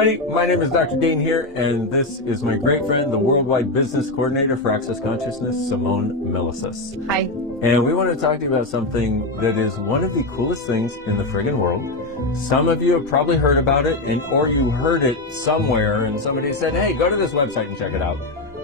everybody, my name is Dr. Dain here, and this is my great friend, the Worldwide Business Coordinator for Access Consciousness, Simone Milicis. Hi. And we want to talk to you about something that is one of the coolest things in the friggin' world. Some of you have probably heard about it, or you heard it somewhere, and somebody said, hey, go to this website and check it out,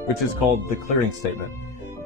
which is called the clearing statement.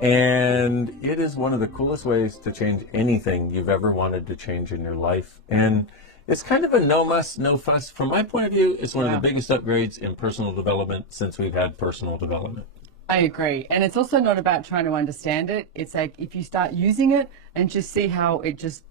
And it is one of the coolest ways to change anything you've ever wanted to change in your life. And it's kind of a no muss, no fuss. From my point of view, it's one of the biggest upgrades in personal development since we've had personal development. I agree. And it's also not about trying to understand it. It's like if you start using it and just see how it just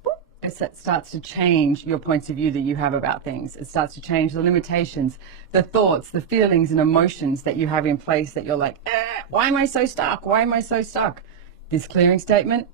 it starts to change your points of view that you have about things. It starts to change the limitations, the thoughts, the feelings and emotions that you have in place that you're like, why am I so stuck? Why am I so stuck? This clearing statement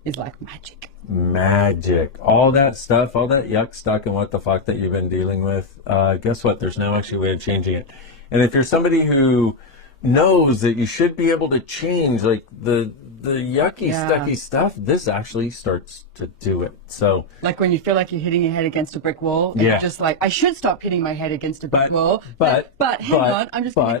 is like magic. Magic. All that stuff, all that yuck stuck and what the fuck that you've been dealing with, guess what? There's now actually a way of changing it. And if you're somebody who knows that you should be able to change like the yucky, stucky stuff, this actually starts to do it. So like when you feel like you're hitting your head against a brick wall, and you're just like, I should stop hitting my head against a brick wall. But hang on, I'm just going to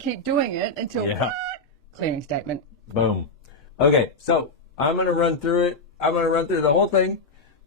keep doing it until clearing statement. Boom. Okay, so I'm going to run through it. I'm going to run through the whole thing,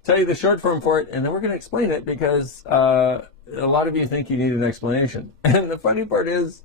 tell you the short form for it, and then we're going to explain it because a lot of you think you need an explanation. And the funny part is,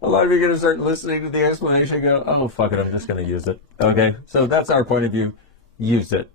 a lot of you are going to start listening to the explanation and go, oh, fuck it, I'm just going to use it. Okay, so that's our point of view. Use it.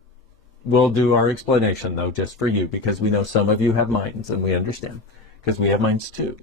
We'll do our explanation, though, just for you, because we know some of you have minds, and we understand, because we have minds, too.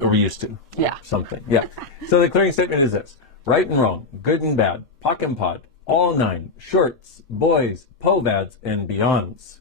Or we used to. Yeah. Something. Yeah. So the clearing statement is this. Right and wrong, good and bad, POC and POD, all nine, shorts, boys, povads, and beyonds.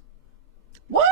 What?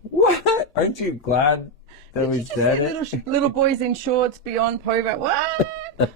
What? Aren't you glad that we said it? Little boys in shorts, beyond povad. What?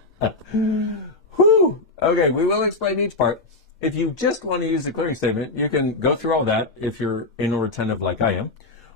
Whew. Okay, we will explain each part. If you just want to use the clearing statement, you can go through all that if you're anal retentive like I am.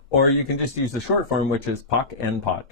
Or you can just use the short form, which is POC and POD,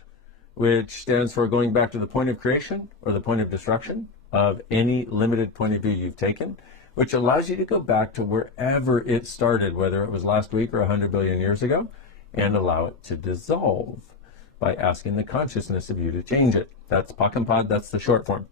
which stands for going back to the point of creation or the point of destruction of any limited point of view you've taken, which allows you to go back to wherever it started, whether it was last week or 100 billion years ago, and allow it to dissolve by asking the consciousness of you to change it. That's POC and POD, that's the short form.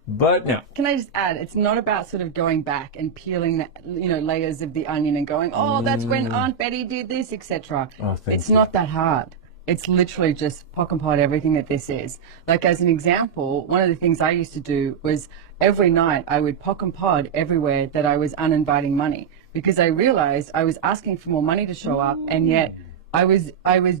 But now, can I just add, it's not about sort of going back and peeling the, layers of the onion and going, oh, that's when Aunt Betty did this, etc. It's not that hard. It's literally just POC and POD everything that this is. Like as an example, one of the things I used to do was every night I would POC and POD everywhere that I was uninviting money, because I realized I was asking for more money to show up, and yet I was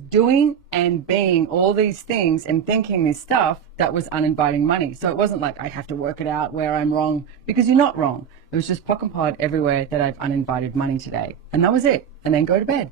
doing and being all these things and thinking this stuff that was uninviting money. So it wasn't like I have to work it out where I'm wrong, because you're not wrong. It was just POC and POD everywhere that I've uninvited money today. And that was it. And then go to bed.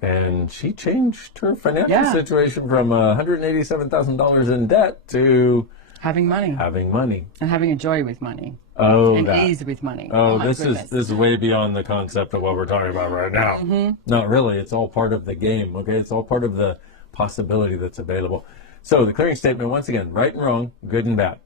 And she changed her financial situation from $187,000 in debt to having money. Having money. And having a joy with money. Oh, and ease with money. Oh, this is way beyond the concept of what we're talking about right now. Not really. It's all part of the game, okay? It's all part of the possibility that's available. So the clearing statement, once again, right and wrong, good and bad.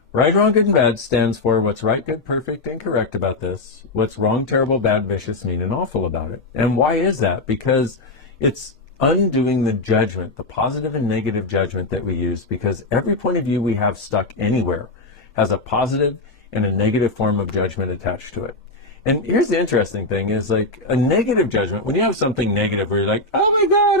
Right, wrong, good, and bad stands for what's right, good, perfect, and correct about this. What's wrong, terrible, bad, vicious, mean, and awful about it. And why is that? Because it's undoing the judgment, the positive and negative judgment that we use, because every point of view we have stuck anywhere has a positive and a negative form of judgment attached to it. And here's the interesting thing is, like, a negative judgment, when you have something negative where you're like, oh my God,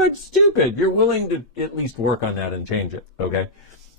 I'm stupid, you're willing to at least work on that and change it, okay?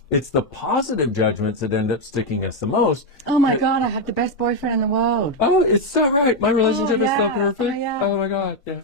It's the positive judgments that end up sticking us the most. Oh my God, I have the best boyfriend in the world. Oh, it's so right. My relationship is so perfect. Oh my God, yeah.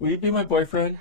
Will you be my boyfriend?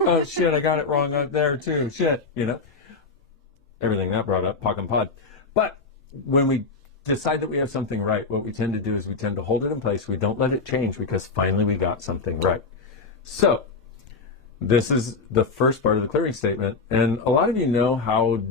Oh shit, I got it wrong up there too. Shit, everything that brought up, POC and POD. But when we decide that we have something right, what we tend to do is we tend to hold it in place. We don't let it change because finally we got something right. So this is the first part of the clearing statement. And a lot of you know how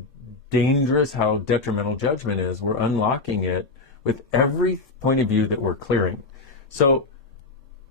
dangerous, how detrimental judgment is. We're unlocking it with every point of view that we're clearing. So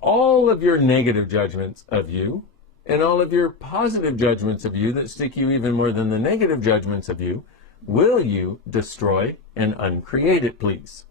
all of your negative judgments of you and all of your positive judgments of you that stick you even more than the negative judgments of you, will you destroy and uncreate it, please?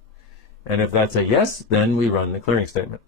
And if that's a yes, then we run the clearing statement.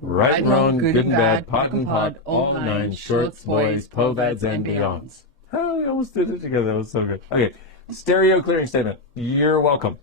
Right and wrong, good and bad, POC and POD, all nine, shorts, boys, povads, and beyonds. Oh, we almost did it together. That was so good. Okay, stereo clearing statement. You're welcome.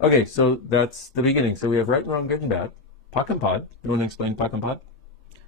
Okay, so that's the beginning. So we have right and wrong, good and bad. Pock and pod. You want to explain pock and pod?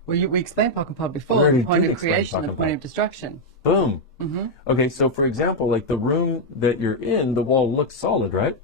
Well, we explained pock and pod before. The point of creation, the point of destruction. Boom. Okay, so for example, like the room that you're in, the wall looks solid, right?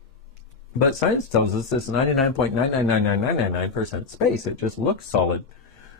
But science tells us this 99.9999999% space. It just looks solid.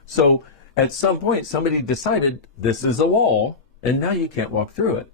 So at some point, somebody decided this is a wall, and now you can't walk through it.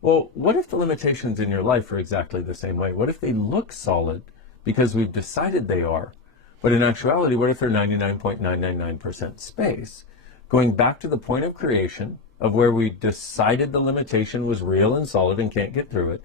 Well, what if the limitations in your life are exactly the same way? What if they look solid because we've decided they are? But in actuality, what if they're 99.999% space? Going back to the point of creation, of where we decided the limitation was real and solid and can't get through it,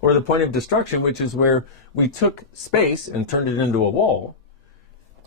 or the point of destruction, which is where we took space and turned it into a wall.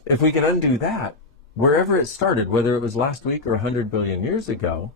If we can undo that, wherever it started, whether it was last week or 100 billion years ago,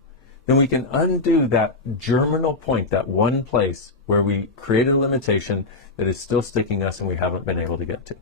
then we can undo that germinal point, that one place where we created a limitation that is still sticking us and we haven't been able to get to.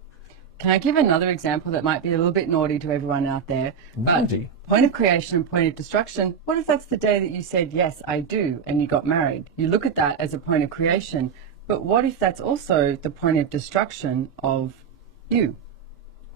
Can I give another example that might be a little bit naughty to everyone out there? Naughty. Point of creation and point of destruction. What if that's the day that you said, yes, I do, and you got married? You look at that as a point of creation, but what if that's also the point of destruction of you?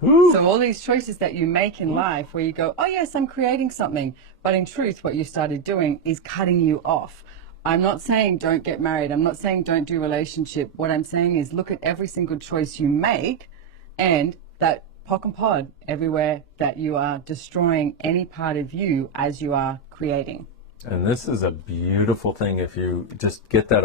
Ooh. So all these choices that you make in life where you go, oh yes, I'm creating something, but in truth what you started doing is cutting you off. I'm not saying don't get married. I'm not saying don't do relationship. What I'm saying is look at every single choice you make and that pock and pod everywhere that you are destroying any part of you as you are creating. And this is a beautiful thing if you just get that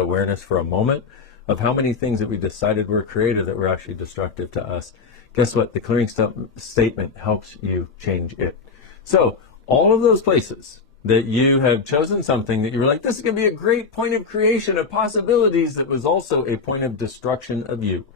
awareness for a moment of how many things that we decided were created that were actually destructive to us. Guess what? The clearing statement helps you change it. So all of those places that you have chosen something that you were like, this is going to be a great point of creation of possibilities, that was also a point of destruction of you.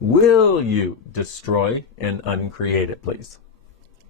Will you destroy and uncreate it, please?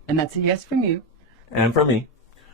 And that's a yes from you. And from me.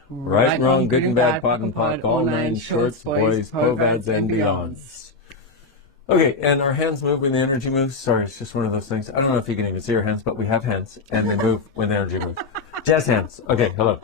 Right, wrong, good and bad, pot and pot, all nine shorts, boys, povads, and beyonds. Okay, and our hands move when the energy moves. Sorry, it's just one of those things. I don't know if you can even see our hands, but we have hands, and they move when the energy moves. Jazz hands. Okay, hello.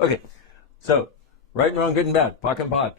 Okay, so right, wrong, good and bad, pock and pot.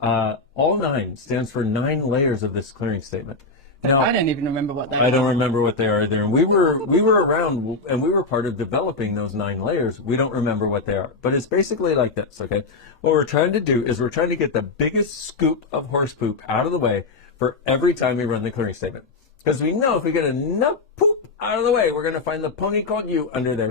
All nine stands for 9 layers of this clearing statement. Now, I don't even remember what they are. I don't remember what they are either. And we were around, and we were part of developing those 9 layers. We don't remember what they are. But it's basically like this, okay? What we're trying to do is we're trying to get the biggest scoop of horse poop out of the way for every time we run the clearing statement. Because we know if we get enough poop out of the way, we're going to find the pony called you under there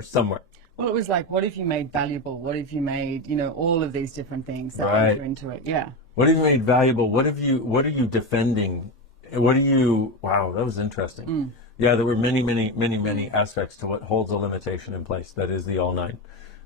somewhere. Well, it was like, what if you made valuable? What if you made, you know, all of these different things that enter into it? Yeah. What have you made valuable? What are you defending? What do you, wow, that was interesting. Yeah, there were many aspects to what holds a limitation in place. That is the all 9.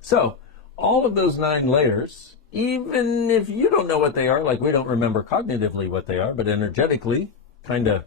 So all of those 9 layers, even if you don't know what they are, like we don't remember cognitively what they are, but energetically kind of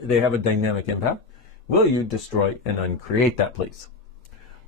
they have a dynamic impact. Will you destroy and uncreate that, please?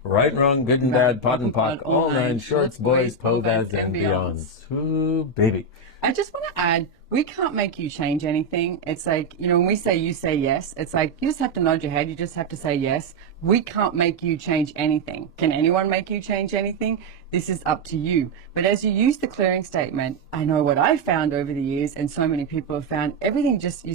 Right, wrong, good and bad, pot and pock, all 9 shorts, boys, povads, and beyonds. Ooh, baby. I just want to add, we can't make you change anything. It's like, you know, when we say you say yes, it's like you just have to nod your head. You just have to say yes. We can't make you change anything. Can anyone make you change anything? This is up to you. But as you use the clearing statement, I know what I found over the years, and so many people have found, everything just, you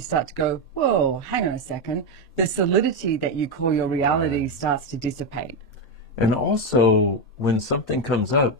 start to go, whoa, hang on a second. The solidity that you call your reality starts to dissipate. And also, when something comes up,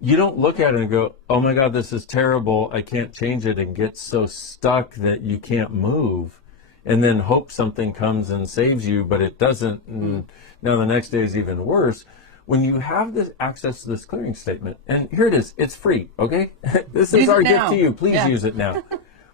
you don't look at it and go, oh my God, this is terrible, I can't change it, and get so stuck that you can't move, and then hope something comes and saves you, but it doesn't, and now the next day is even worse. When you have this access to this clearing statement, and here it is, it's free, okay? This is our gift to you, please use it now.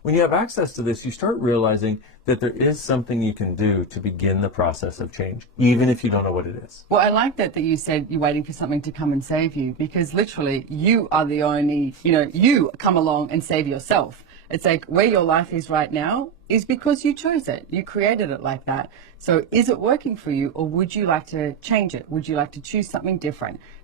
When you have access to this, you start realizing that there is something you can do to begin the process of change, even if you don't know what it is. Well, I like that you said you're waiting for something to come and save you, because literally you are the only, you know, you come along and save yourself. It's like where your life is right now is because you chose it. You created it like that. So is it working for you, or would you like to change it? Would you like to choose something different?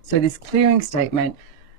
So this clearing statement,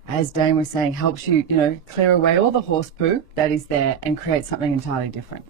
as Dain was saying, helps you, you know, clear away all the horse poo that is there and create something entirely different.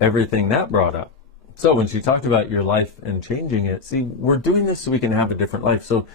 Everything that brought up. So when she talked about your life and changing it, see, we're doing this so we can have a different life. So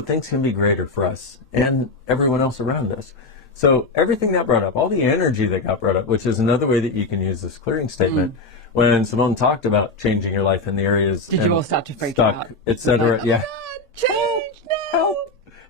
things can be greater for us and everyone else around us. So everything that brought up, all the energy that got brought up, which is another way that you can use this clearing statement. When Simone talked about changing your life in the areas, did you all start to freak stuck, out, etc. like, oh yeah, my God, change now.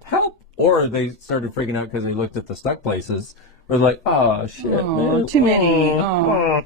Help! Or they started freaking out because they looked at the stuck places. We're like, oh shit, man, too many. Oh.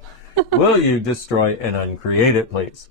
Will you destroy and uncreate it, please?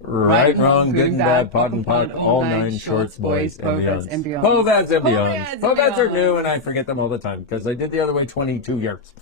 Right, wrong, good and bad, pod and pod, all nine shorts, boys, and beyonds. Povads and beyonds. Povads are new, and I forget them all the time because I did the other way 22 years.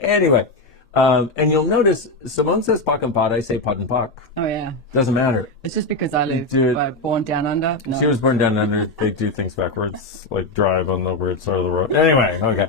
Anyway, and you'll notice Simone says pock and pod, I say pod and pock. Oh, yeah. Doesn't matter. It's just because I live born down under. No. She was born down under. They do things backwards, like drive on the weird side of the road. Anyway, okay.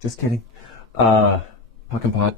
Just kidding. Pock and pod.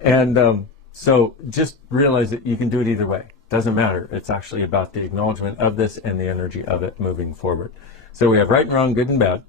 And so just realize that you can do it either way. Doesn't matter. It's actually about the acknowledgement of this and the energy of it moving forward. So we have right and wrong, good and bad,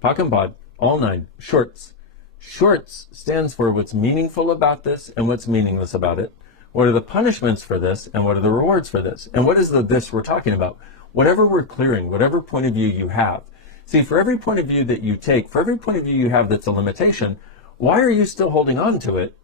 pock and pod, all nine, shorts. Shorts stands for what's meaningful about this and what's meaningless about it. What are the punishments for this and what are the rewards for this? And what is the this we're talking about? Whatever we're clearing, whatever point of view you have. See, for every point of view that you take, for every point of view you have that's a limitation, why are you still holding on to it?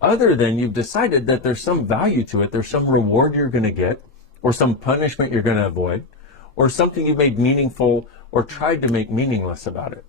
Other than you've decided that there's some value to it, there's some reward you're going to get, or some punishment you're going to avoid, or something you made meaningful or tried to make meaningless about it.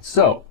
So,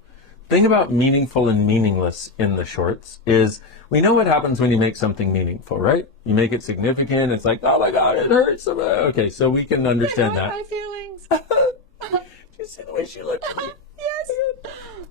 thing about meaningful and meaningless in the shorts is we know what happens when you make something meaningful, right? You make it significant, it's like, oh my God, it hurts. Okay, so we can understand that. My feelings. Do you see the way she looked at me? Yes.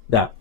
That.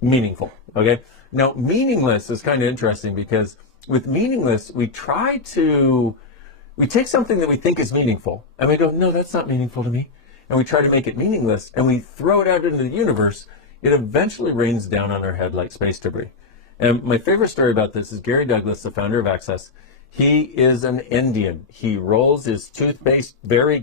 Meaningful, okay? Now, meaningless is kind of interesting because with meaningless, we take something that we think is meaningful and we go, no, that's not meaningful to me. And we try to make it meaningless and we throw it out into the universe. It eventually rains down on our head like space debris. And my favorite story about this is Gary Douglas, the founder of Access. He is an Indian. He rolls his toothpaste very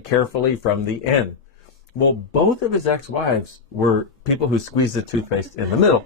carefully from the end. Well, both of his ex-wives were people who squeezed the toothpaste in the middle.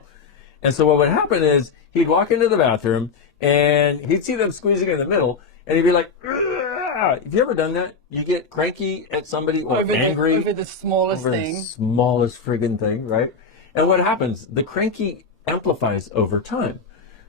And so what would happen is he'd walk into the bathroom and he'd see them squeezing in the middle and he'd be like, ugh. Have you ever done that? You get cranky at somebody or angry over the smallest thing. The smallest friggin' thing, right? And what happens? The cranky amplifies over time.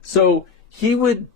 So he would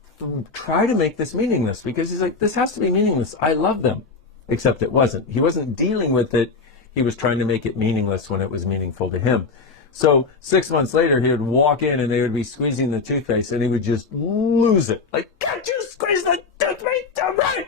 try to make this meaningless because he's like, this has to be meaningless. I love them. Except it wasn't. He wasn't dealing with it. He was trying to make it meaningless when it was meaningful to him. So 6 months later, he would walk in and they would be squeezing the toothpaste and he would just lose it. Like, can't you squeeze the toothpaste right?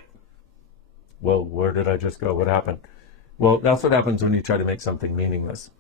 Well, where did I just go? What happened? Well, that's what happens when you try to make something meaningless.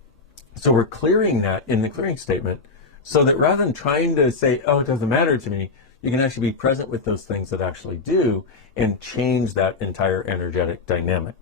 So we're clearing that in the clearing statement so that rather than trying to say, oh, it doesn't matter to me, you can actually be present with those things that actually do and change that entire energetic dynamic.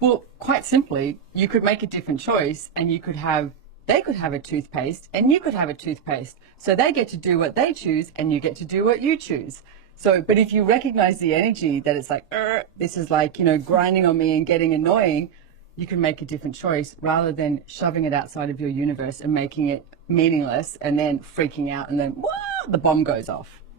Well, quite simply, you could make a different choice and they could have a toothpaste and you could have a toothpaste. So they get to do what they choose and you get to do what you choose. So, but if you recognize the energy that it's like, this is like, grinding on me and getting annoying, you can make a different choice rather than shoving it outside of your universe and making it meaningless and then freaking out and then the bomb goes off.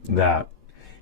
That.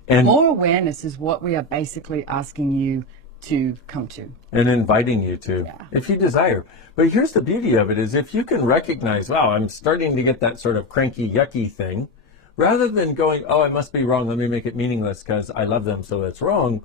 And more awareness is what we are basically asking you to come to. And inviting you to, if you desire. But here's the beauty of it is if you can recognize, wow, I'm starting to get that sort of cranky, yucky thing, rather than going, oh, I must be wrong, let me make it meaningless because I love them, so that's wrong.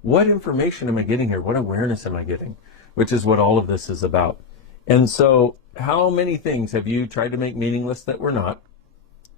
What information am I getting here? What awareness am I getting? Which is what all of this is about. And so how many things have you tried to make meaningless that were not,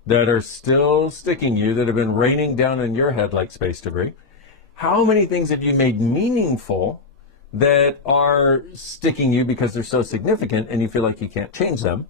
that are still sticking you, that have been raining down on your head like space debris? How many things have you made meaningful that are sticking you because they're so significant and you feel like you can't change them?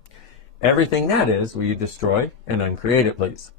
Everything that is, will you destroy and uncreate it, please?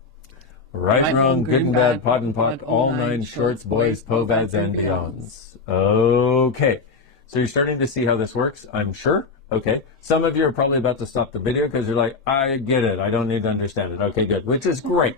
Right, wrong, good and bad, pod and pod, all nine shorts, boys, povads, and beyonds. Okay, so you're starting to see how this works, I'm sure. Okay, some of you are probably about to stop the video because you're like, I get it, I don't need to understand it. Okay, good, which is great.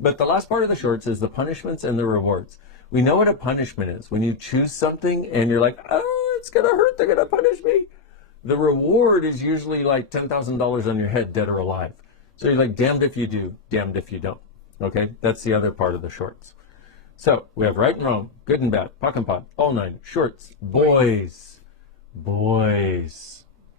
But the last part of the shorts is the punishments and the rewards. We know what a punishment is. When you choose something and you're like, oh, it's going to hurt, they're going to punish me. The reward is usually like $10,000 on your head, dead or alive. So you're like, damned if you do, damned if you don't. Okay, that's the other part of the shorts. So we have right and wrong, good and bad, pock and pod, all nine, shorts, boys,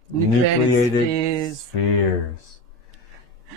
nucleated spheres.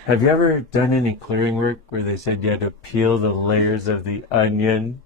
Have you ever done any clearing work where they said you had to peel the layers of the onion?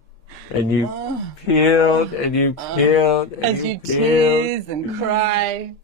And you peeled and you peeled and as you you peeled. tease and cry.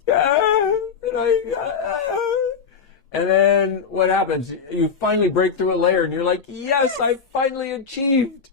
And then what happens? You finally break through a layer and you're like, yes, I finally achieved.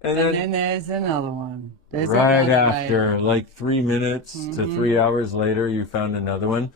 And then there's another one. There's right another after, like 3 minutes to 3 hours later, you found another one.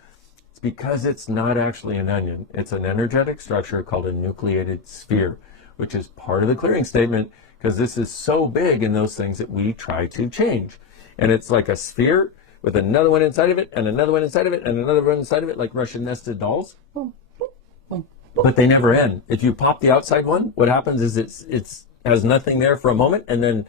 It's because it's not actually an onion. It's an energetic structure called a nucleated sphere, which is part of the clearing statement, because this is so big in those things that we try to change. And it's like a sphere with another one inside of it, and another one inside of it, and another one inside of it, like Russian nested dolls. But they never end. If you pop the outside one, what happens is it's has nothing there for a moment, and then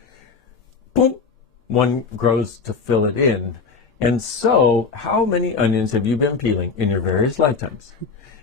boom, one grows to fill it in. And so, how many onions have you been peeling in your various lifetimes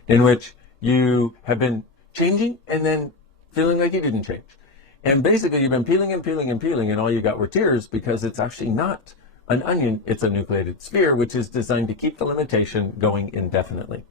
in which you have been changing and then feeling like you didn't change? And basically, you've been peeling and peeling and peeling, and all you got were tears, because it's actually not an onion. It's a nucleated sphere, which is designed to keep the limitation going indefinitely.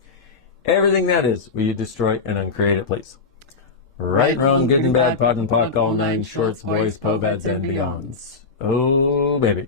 Everything that is, will you destroy and uncreate it, please? Right, wrong, good and bad, pot and pock, all nine shorts, boys, povads, and beyonds. Oh, baby.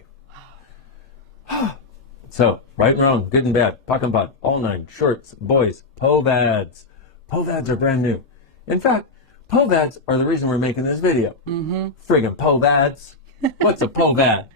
So, right and wrong, good and bad, pock and pot, all nine shorts, boys, povads. Povads are brand new. In fact, povads are the reason we're making this video. Friggin' povads. What's a povad?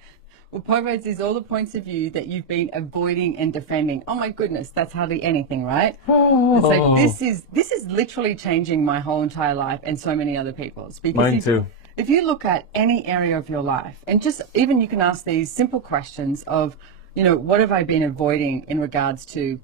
Well, povads is all the points of view that you've been avoiding and defending. Oh my goodness, that's hardly anything, right? It's like, this is literally changing my whole entire life and so many other people's. Because Mine too. If you look at any area of your life, and just even you can ask these simple questions of, you know, what have I been avoiding in regards to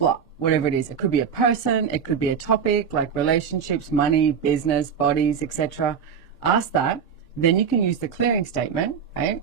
blah, whatever it is. It could be a person, it could be a topic like relationships, money, business, bodies, etc. Ask that. Then you can use the clearing statement, right?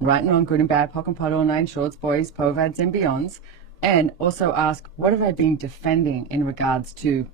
Right and wrong, good and bad, pock and pot, all nine shorts, boys, povads, and beyonds. And also ask, what have I been defending in regards to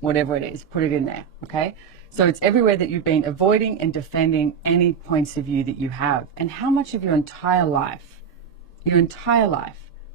whatever it is? Put it in there, okay? So it's everywhere that you've been avoiding and defending any points of view that you have. And how much of your entire life,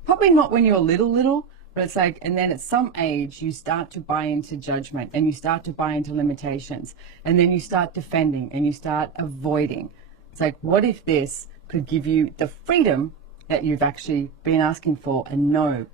probably not when you're little, but it's like, and then at some age, you start to buy into judgment and you start to buy into limitations. And then you start defending and you start avoiding. It's like, what if this could give you the freedom that you've actually been asking for and know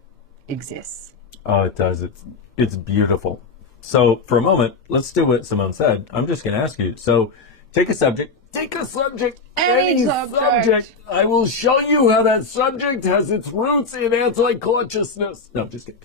exists? Oh, it does. It's beautiful. So for a moment, let's do what Simone said. I'm just going to ask you. So take a subject. Any subject. I will show you how that subject has its roots in anti-consciousness. No, just kidding.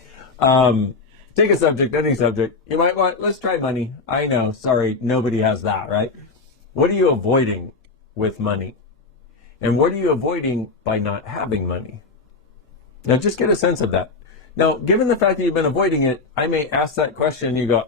Take a subject, any subject. You might want, let's try money. I know, sorry, nobody has that, right? What are you avoiding with money? And what are you avoiding by not having money? Now, just get a sense of that. Now, given the fact that you've been avoiding it, I may ask that question and you go,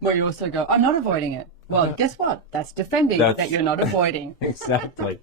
Well, you also go, I'm not avoiding it. Well, guess what? That's defending that you're not avoiding. Exactly.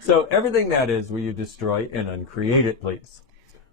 So everything that is, will you destroy and uncreate it, please?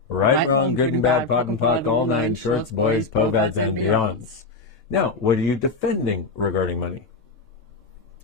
Right, wrong, good and bad, pot and pock, all nine shorts, boys, povads, and beyonds. Now, what are you defending regarding money?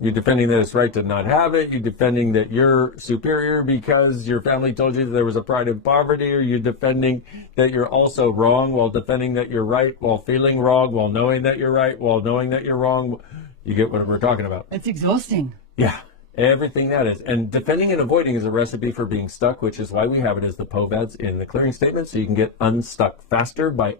You're defending that it's right to not have it. You're defending that you're superior because your family told you that there was a pride in poverty. Or you're defending that you're also wrong while defending that you're right, while feeling wrong, while knowing that you're right, while knowing that you're wrong. You get what we're talking about. It's exhausting. Yeah, everything that is. And defending and avoiding is a recipe for being stuck, which is why we have it as the povads in the clearing statement, so you can get unstuck faster by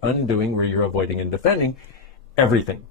undoing where you're avoiding and defending everything.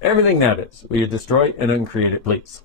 Everything that is, will you destroy and uncreate it, please?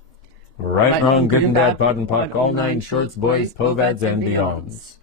Right, wrong, good and bad, pot and pock, all nine shorts, boys, povads, and beyonds.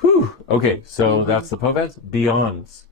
Whew. Okay, so that's the povads. Beyonds.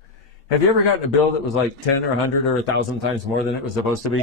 Have you ever gotten a bill that was like 10 or 100 or 1,000 times more than it was supposed to be?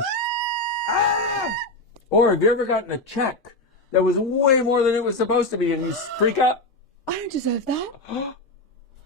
Or have you ever gotten a check that was way more than it was supposed to be and you freak out? I don't deserve that.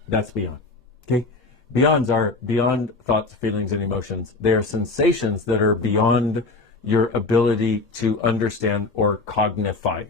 That's beyond. Okay? Beyonds are beyond thoughts, feelings, and emotions. They are sensations that are beyond your ability to understand or cognify.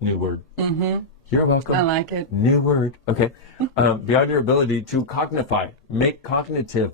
New word. Mm-hmm. You're welcome. I like it. New word. Okay. Beyond your ability to cognify, make cognitive.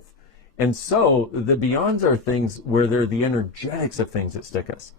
And so the beyonds are things where they're the energetics of things that stick us.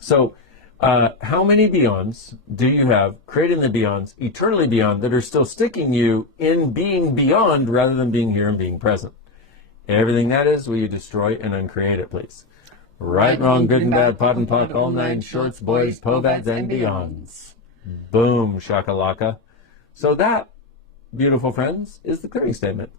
So how many beyonds do you have created in the beyonds, eternally beyond, that are still sticking you in being beyond rather than being here and being present? Everything that is, will you destroy and uncreate it, please? Right, wrong, good and bad, pot and pock, all nine shorts, boys, povads, and beyonds. Boom, shakalaka. So that, beautiful friends, is the clearing statement.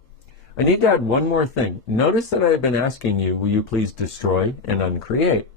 I need to add one more thing. Notice that I've been asking you, will you please destroy and uncreate?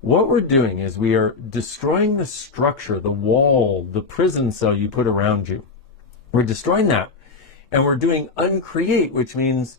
What we're doing is we are destroying the structure, the wall, the prison cell you put around you. We're destroying that. And we're doing uncreate, which means,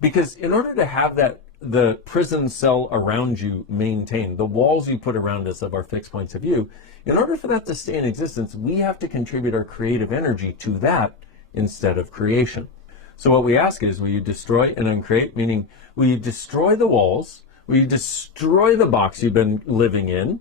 because in order to have that, the prison cell around you maintained, the walls you put around us of our fixed points of view, in order for that to stay in existence, we have to contribute our creative energy to that instead of creation. So what we ask is, will you destroy and uncreate? Meaning, will you destroy the walls? Will you destroy the box you've been living in?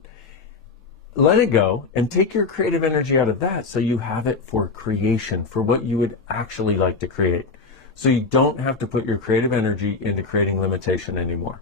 Let it go and take your creative energy out of that so you have it for creation, for what you would actually like to create. So you don't have to put your creative energy into creating limitation anymore.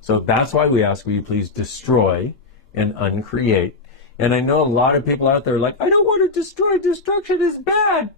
So that's why we ask, will you please destroy and uncreate? And I know a lot of people out there are like, I don't want to destroy. Destruction is bad.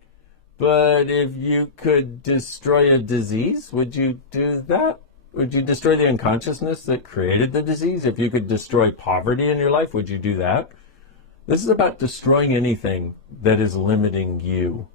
But if you could destroy a disease, would you do that? Would you destroy the unconsciousness that created the disease? If you could destroy poverty in your life, would you do that? This is about destroying anything that is limiting you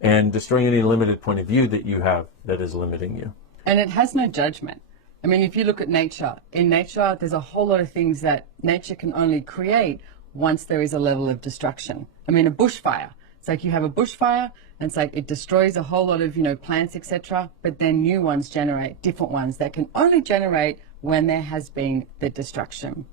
and destroying any limited point of view that you have that is limiting you. And it has no judgment. I mean, if you look at nature, in nature, there's a whole lot of things that nature can only create once there is a level of destruction. I mean, a bushfire. It's like you have a bushfire, and it's like it destroys a whole lot of, plants, etc. But then new ones generate, different ones that can only generate when there has been the destruction.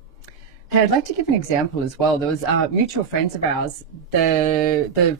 Hey, I'd like to give an example as well. There was mutual friends of ours. The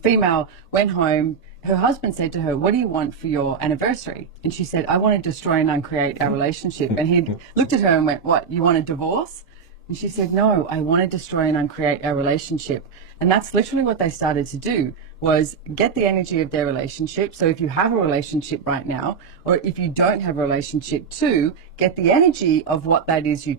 female went home. Her husband said to her, what do you want for your anniversary? And she said, I want to destroy and uncreate our relationship. And he looked at her and went, what, you want a divorce? And she said, no, I want to destroy and uncreate our relationship. And that's literally what they started to do, was get the energy of their relationship. So if you have a relationship right now, or if you don't have a relationship too, get the energy of what that is you've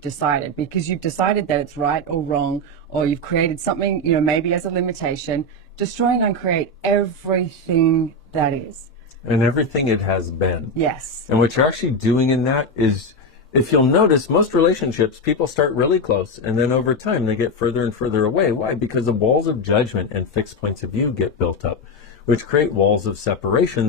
decided, because you've decided that it's right or wrong, or you've created something, maybe as a limitation. Destroy and uncreate everything that is. And everything it has been. Yes. And what you're actually doing in that is, if you'll notice, most relationships, people start really close, and then over time they get further and further away. Why? Because the walls of judgment and fixed points of view get built up, which create walls of separation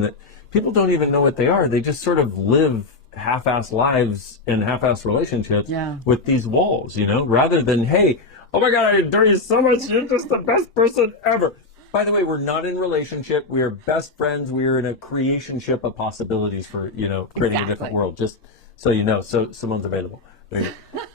that people don't even know what they are. They just sort of live half-assed lives and half-assed relationships with these walls, rather than, hey, oh my God, I adore you so much. You're just the best person ever. By the way, we're not in a relationship. We are best friends. We are in a creationship of possibilities for, creating a different world. Just so you know, so someone's available.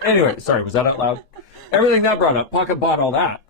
Anyway, sorry, was that out loud? Everything that brought up, pocket bought all that.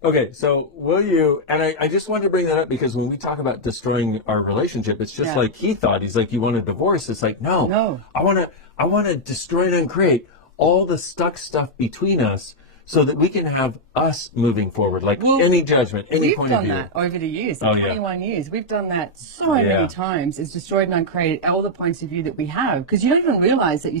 Okay, so will you, and I just wanted to bring that up because when we talk about destroying our relationship, it's just like he thought. He's like, you want a divorce? It's like, no. I want to destroy and uncreate all the stuck stuff between us, so that we can have us moving forward, like any judgment, any point of view. We've done that over the years, 21 years. We've done that so many times. It's destroyed and uncreated all the points of view that we have, because you don't even realize that you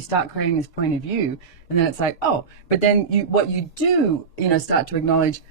start creating this point of view, and then it's like, but then what you do, start to acknowledge,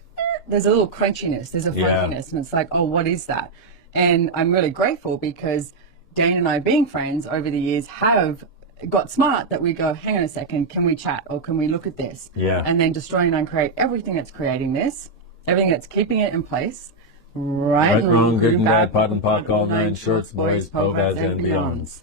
there's a little crunchiness, there's a funniness, and it's like, what is that? And I'm really grateful because Dain and I, being friends over the years, have got smart that we go, hang on a second, can we chat, or can we look at this? And then destroy and uncreate everything that's creating this, everything that's keeping it in place. Right, wrong, good and bad, pot and pock, all nine shorts, boys, povads, and beyonds.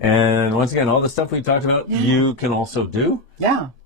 And once again, all the stuff we talked about, you can also do.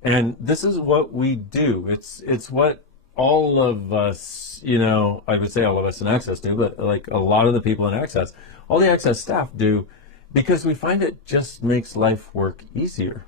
And this is what we do. It's what all of us, I would say all of us in Access do, but like a lot of the people in Access, all the Access staff do, because we find it just makes life work easier.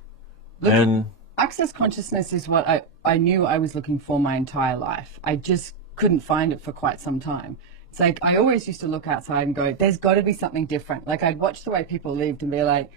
Look, and Access consciousness is what I knew I was looking for my entire life. I just couldn't find it for quite some time. It's like I always used to look outside and go, there's got to be something different. Like I'd watch the way people lived and be like,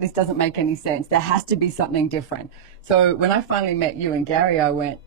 this doesn't make any sense. There has to be something different. So when I finally met you and Gary, I went,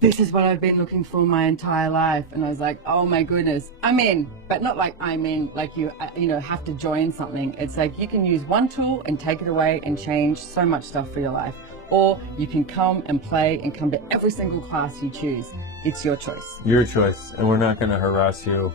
this is what I've been looking for my entire life. And I was like, oh my goodness, I'm in. But not like I'm in, like you have to join something. It's like you can use one tool and take it away and change so much stuff for your life. Or you can come and play and come to every single class you choose. It's your choice. Your choice. And we're not going to harass you.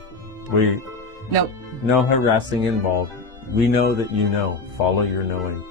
No harassing involved. we know that you know. Follow your knowing.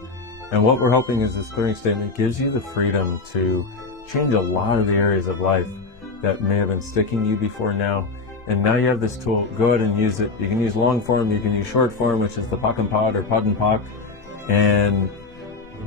And what we're hoping is this clearing statement gives you the freedom to change a lot of the areas of life that may have been sticking you before now. And now you have this tool. Go ahead and use it. You can use long form, you can use short form, which is the Pak and Pod or Pod and Pak, and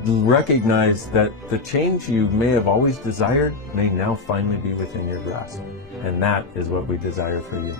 recognize that the change you may have always desired may now finally be within your grasp. And that is what we desire for you.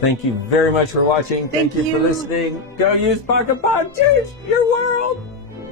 Thank you very much for watching. Thank you for listening. Go use Pak and Pod. Change your world.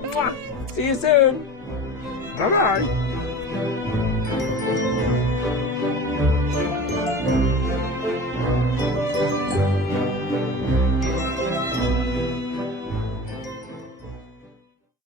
Mwah. See you soon. Bye-bye.